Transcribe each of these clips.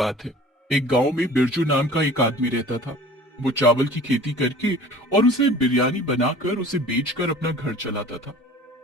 बात है। एक गांव में बिरजू नाम का एक आदमी रहता था। वो चावल की खेती करके और उसे बिरयानी बनाकर उसे बेचकर अपना घर चलाता था।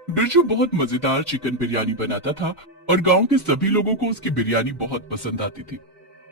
बिरजू बहुत मजेदार चिकन बिरयानी बनाता था और गांव के सभी लोगों को उसकी बिरयानी बहुत पसंद आती थी।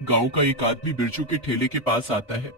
गांव का एक आदमी बिरजू के ठेले के पास आता है।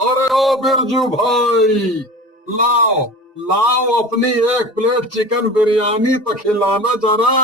अरे ओ बिरजू भाई, लाओ लाओ अपनी एक प्लेट चिकन बिरयानी तो खिलाना जरा।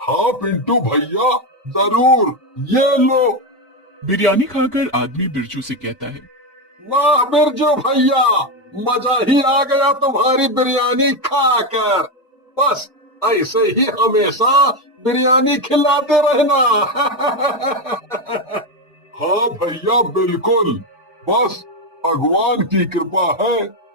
हाँ पिंटू भैया, जरूर, ये लो। बिरयानी खाकर आदमी बिरजू से कहता है। वाह बिरजू भैया, मजा ही आ गया तुम्हारी बिरयानी खाकर। बस ऐसे ही हमेशा बिरयानी खिलाते रहना। हाँ भैया बिल्कुल, बस भगवान की कृपा है।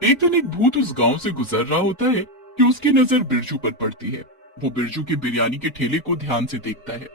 एक दिन एक भूत उस गांव से गुजर रहा होता है कि उसकी नजर बिरजू पर पड़ती है। वो बिरजू की बिरयानी के ठेले को ध्यान से देखता है।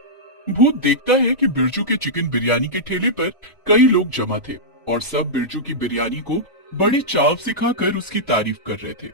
भूत देखता है कि बिरजू के चिकन बिरयानी के ठेले पर कई लोग जमा थे और सब बिरजू की बिरयानी को बड़े चाव से खाकर उसकी तारीफ कर रहे थे।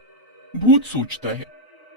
भूत सोचता है।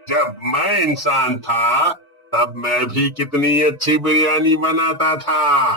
जब मैं इंसान था तब मैं भी कितनी अच्छी बिरयानी बनाता था,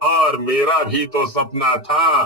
और मेरा भी तो सपना था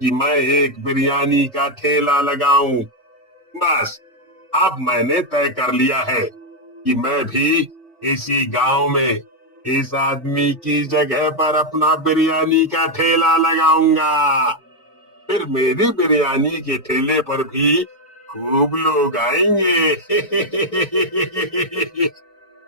कि मैं एक बिरयानी का ठेला लगाऊं। बस अब मैंने तय कर लिया है कि मैं भी इसी गांव में इस आदमी की जगह पर अपना बिरयानी का ठेला लगाऊंगा। फिर मेरी बिरयानी के ठेले पर भी खूब लोग आएंगे।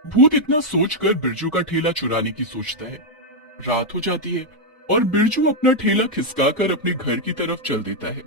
भूत इतना सोचकर बिरजू का ठेला चुराने की सोचता है। रात हो जाती है और बिरजू अपना ठेला खिसकाकर अपने घर की तरफ चल देता है।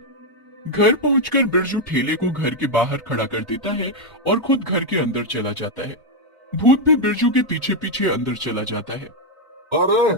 घर पहुंचकर बिरजू ठेले को घर के बाहर खड़ा कर देता है और खुद घर के अंदर चला जाता है। भूत भी बिरजू के पीछे पीछे अंदर चला जाता है। अरे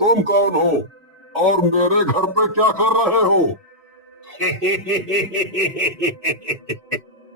तुम कौन हो और मेरे घर पे क्या कर रहे हो?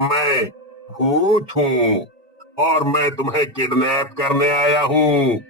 मैं भूत हूँ और मैं तुम्हें किडनैप करने आया हूँ,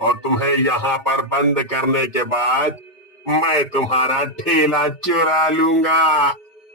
और तुम्हें यहाँ पर बंद करने के बाद मैं तुम्हारा ठेला चुरा लूंगा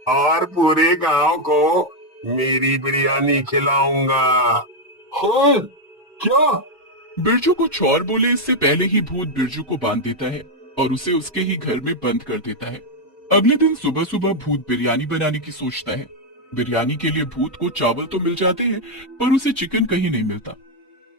और पूरे गांव को मेरी बिरयानी खिलाऊंगा। हाँ, क्या? बिरजू कुछ और बोले इससे पहले ही भूत बिरजू को बांध देता है और उसे उसके ही घर में बंद कर देता है। अगले दिन सुबह सुबह भूत बिरयानी बनाने की सोचता है। बिरयानी के लिए भूत को चावल तो मिल जाते हैं पर उसे चिकन कहीं नहीं मिलता।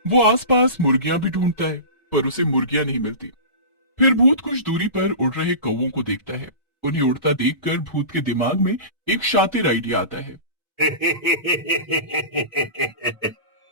वो आसपास मुर्गियां भी ढूंढता है पर उसे मुर्गियां नहीं मिलती। फिर भूत कुछ दूरी पर उड़ रहे कौवों को देखता है। उन्हें उड़ता देखकर भूत के दिमाग में एक शातिर आइडिया आता है।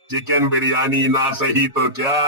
चिकन बिरयानी ना सही तो क्या,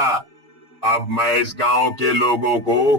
अब मैं इस गांव के लोगों को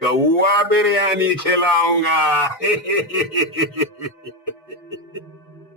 कौवा बिरयानी खिलाऊंगा।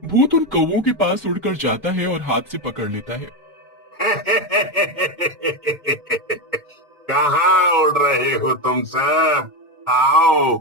भूत उन कौवों के पास उड़कर जाता है और हाथ से पकड़ लेता है। कहाँ उड़ रहे हो तुम सब? आओ,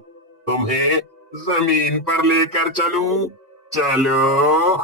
तुम्हें जमीन पर लेकर चलूं। चलो।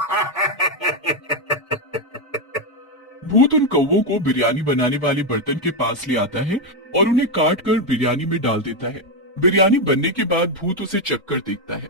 भूत उन कौवों को बिरयानी बनाने वाले बर्तन के पास ले आता है और उन्हें काट कर बिरयानी में डाल देता है। बिरयानी बनने के बाद भूत उसे चखकर देखता है।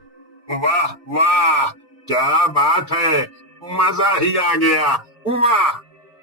वाह वाह, क्या बात है, मजा ही आ गया। वाह,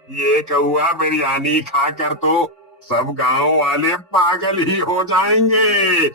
ये कौवा बिरयानी खाकर तो सब गांव वाले पागल ही हो जाएंगे।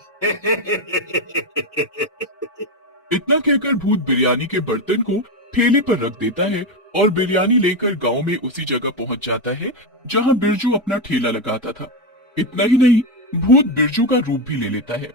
इतना कहकर भूत बिरयानी के बर्तन को ठेले पर रख देता है और बिरयानी लेकर गांव में उसी जगह पहुंच जाता है जहां बिरजू अपना ठेला लगाता था। इतना ही नहीं, भूत बिरजू का रूप भी ले लेता है।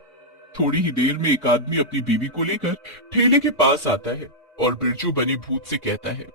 थोड़ी ही देर में एक आदमी अपनी बीवी को लेकर ठेले के पास आता है और बिरजू बने भूत से कहता है।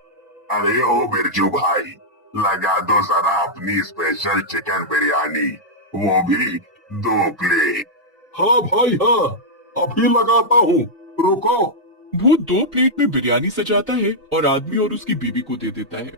अरे ओ बिरजू भाई, लगा दो जरा अपनी स्पेशल चिकन बिरयानी, वो भी 2 प्लेट। हाँ भाई हाँ, अभी लगाता हूँ, रुको। भूत 2 प्लेट में बिरयानी सजाता है और आदमी और उसकी बीवी को दे देता है।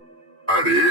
अरे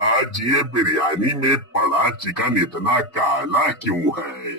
आज ये बिरयानी में पड़ा चिकन इतना काला क्यों है,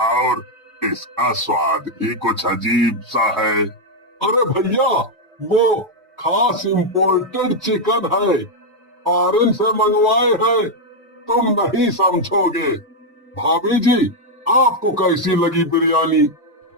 और इसका स्वाद भी कुछ अजीब सा है। अरे भैया, वो खास इम्पोर्टेड चिकन है, फॉरेन से मंगवाए हैं, तुम नहीं समझोगे। भाभी जी, आपको कैसी लगी बिरयानी?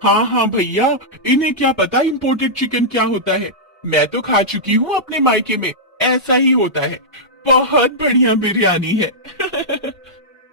हाँ हाँ भैया, इन्हें क्या पता इम्पोर्टेड चिकन क्या होता है। मैं तो खा चुकी हूँ अपने मायके में, ऐसा ही होता है। बहुत बढ़िया बिरयानी है।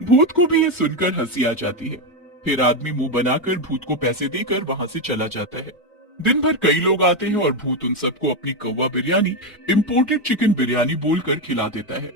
भूत को भी ये सुनकर हंसी आ जाती है। फिर आदमी मुंह बनाकर भूत को पैसे देकर वहां से चला जाता है। दिन भर कई लोग आते हैं और भूत उन सबको अपनी कौवा बिरयानी, इम्पोर्टेड चिकन बिरयानी बोलकर खिला देता है।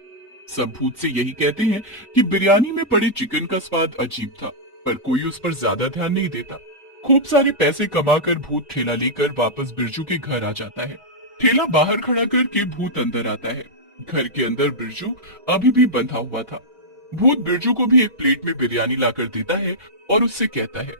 सब भूत से यही कहते हैं कि बिरयानी में पड़े चिकन का स्वाद अजीब था, पर कोई उस पर ज्यादा ध्यान नहीं देता। खूब सारे पैसे कमाकर भूत ठेला लेकर वापस बिरजू के घर आ जाता है। ठेला बाहर खड़ा करके भूत अंदर आता है। घर के अंदर बिरजू अभी भी बंधा हुआ था। भूत बिरजू को भी एक प्लेट में बिरयानी लाकर देता है और उससे कहता है,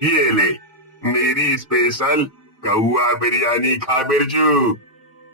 ये ले, मेरी स्पेशल कौआ बिरयानी खा बिरजू।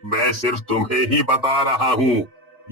मैं सिर्फ तुम्हें ही बता रहा हूँ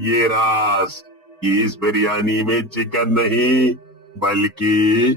ये राज कि इस बिरयानी में चिकन नहीं बल्कि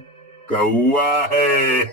कौआ है।